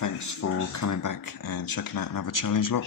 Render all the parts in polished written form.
thanks for coming back and checking out another challenge lock.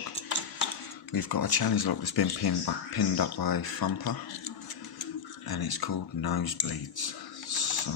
We've got a challenge lock that's been pinned up by Thumper, and it's called Nosebleeds. So,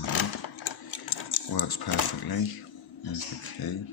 works perfectly. There's the key.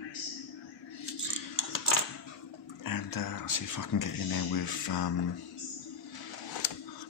And I'll see if I can get in there with a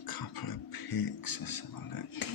couple of picks. Let's have a look.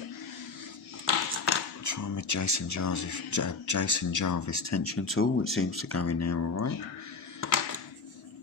Trying with Jason Jarvis tension tool, which seems to go in there alright.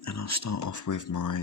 And I'll start off with my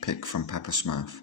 pick from Papa Smurf.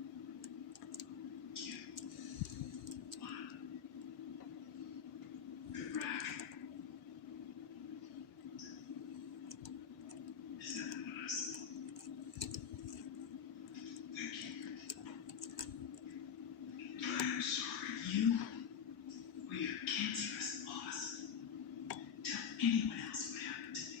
Anyone else would happen to me.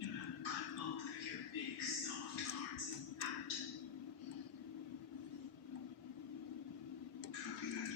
And I will cut both of your big, soft hearts out. Copy that.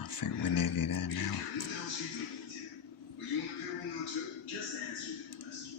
I think we're nearly there now. Just answer the question.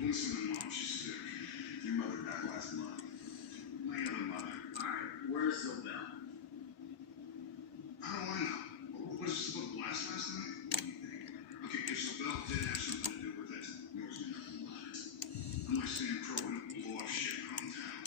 Only some mom, she's sick. Your mother died last month. My other mother. Alright, where's the bell? How do I know? Was this about blast last night? What do you think? Okay, if Sobel did have something to do with it, yours did nothing about it. I'm like Sam Crow in a blow off shit around town.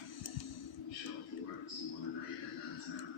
Show up for work, so one night and out of town.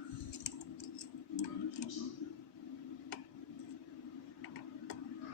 You running from something?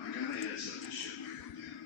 I got a heads up this shit might go down.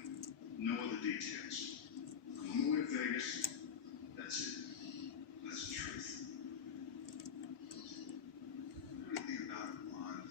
No other details. I'm on my way to Vegas. That's it. That's the truth. What do you think about it, blonde?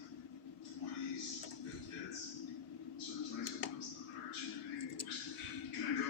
20s, good tits. Sounds nice when I was not hurt you or anything. Can I go?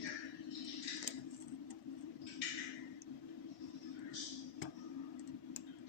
Yeah.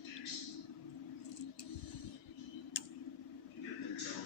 Thanks. You get intel.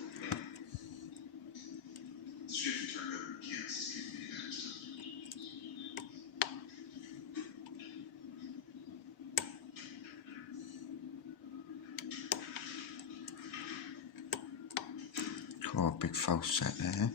The shit you turned over in Kansas gave me that stuff. Got a big false set there.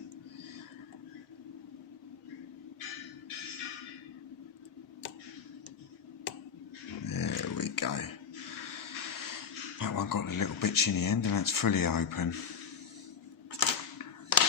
that one got the little bitch in the end, and that's fully open.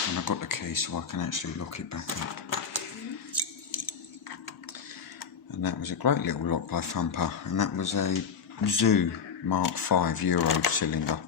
And I've got the key so I can actually lock it back up. And that was a great little lock by Thumper, and that was a Zoo Mark 5 Euro cylinder.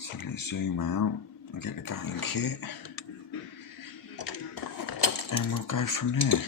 So let's zoom out and get the going kit, and we'll go from there.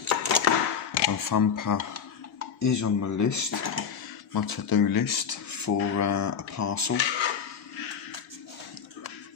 And Thumper is on my list, my to-do list for a parcel.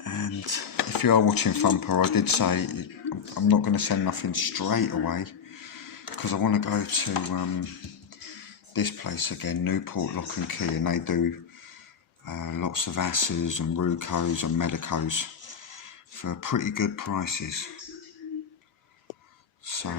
And if you are watching Thumper, I did say I'm not going to send nothing straight away, because I want to go to this place again, Newport Lock and Key, and they do lots of Asses and Rucos and Medicos for pretty good prices. So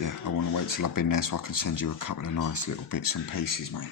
yeah, I want to wait till I've been there so I can send you a couple of nice little bits and pieces, mate.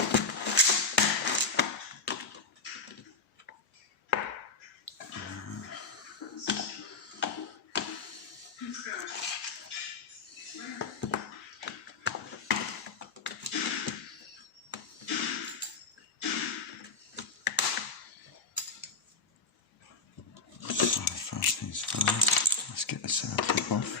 So first things first, let's get the circuit off.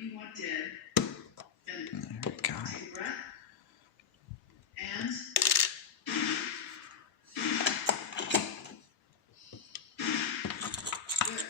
You want dead, then There we go. take a breath, and good.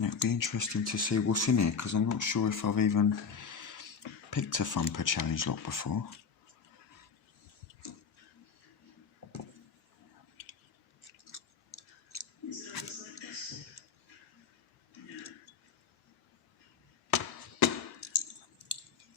Now it'll be interesting to see what's in here, because I'm not sure if I've even picked a Thumper challenge lock before. Is it always like this?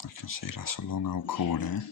I can see that's a long old cord there.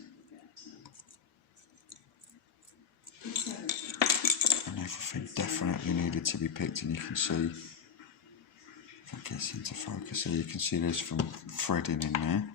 And everything definitely needed to be picked, and you can see, if that gets into focus here, you can see there's some threading in there.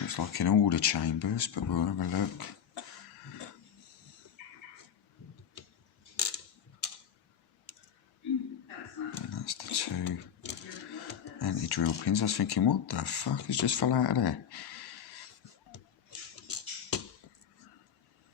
Looks like in all the chambers, but we'll have a look. And that's the two anti-drill pins. I was thinking, what the fuck has just fell out of there?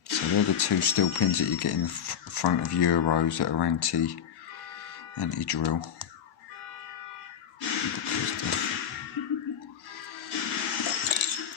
So they're the two steel pins that you get in the front of Euros that are anti-drill.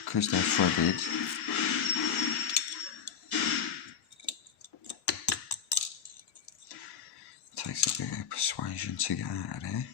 Because they're threaded, takes a bit of persuasion to get out of there.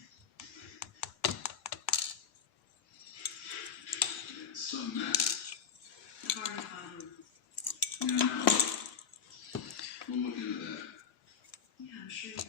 Some mess. I've already found them. Yeah, no. We'll look into that. Yeah, I'm sure.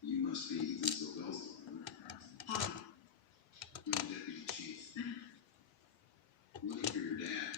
You must be Ethan Sobel's daughter. Papa, No, Deputy Chief. Looking for your dad.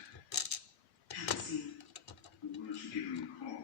haven't seen him. Why don't you give him a call?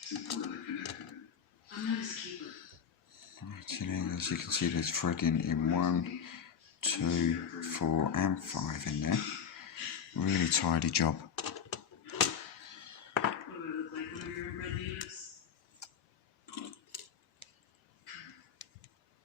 It's important to connect with him. I'm not his keeper. Right, and then as you can see, there's threading in 1, 2, 4 and 5 in there. Really tidy job. What do I look like? One of your inbred natives?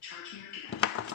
Charge me or get out.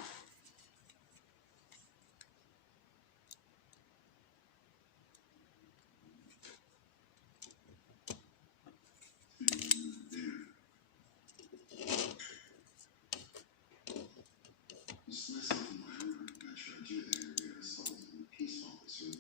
Just myself and my own. I tried you there to get assaulted with a peace officer.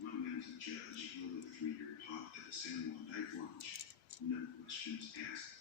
My man's a judge. He wrote a 3-year pop at the San Juan Dyke Lodge. No questions asked.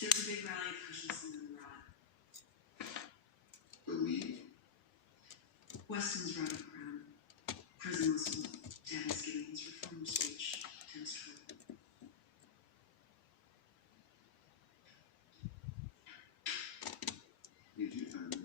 There's a big rally of Christians in the rod. Believe? Weston's running around. Prison listen. Dad is giving his reform speech. Tends to. You do find me.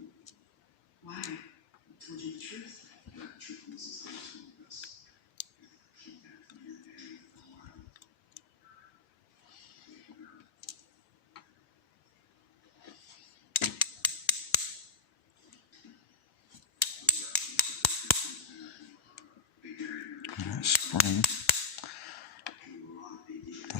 Why? I told you the truth. That truthfulness is how you told us. Keep that from your dad.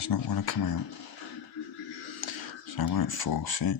does not want to come out, so I won't force it.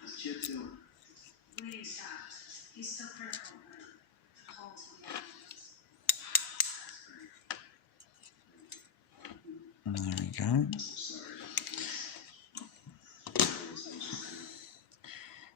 How's Chip doing? Bleeding stopped. He's still critical, but the whole to the ambulance. There we go.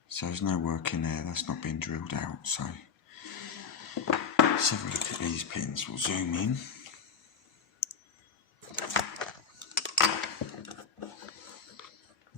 So there's no work in there, that's not been drilled out, so let's have a look at these pins. We'll zoom in.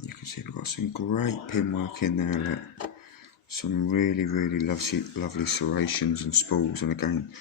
You can see we've got some great pin work in there, look. Some really lovely serrations and spools, and again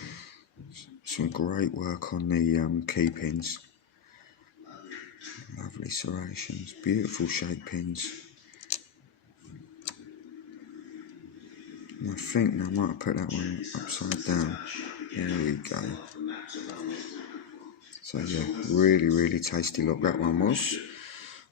some great work on the key pins. Lovely serrations, beautiful shape pins. And I think I might have put that one upside down. There we go. So yeah, really tasty look that one was.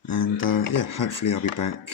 And yeah, hopefully I'll be back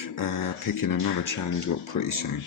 picking another challenge look pretty soon.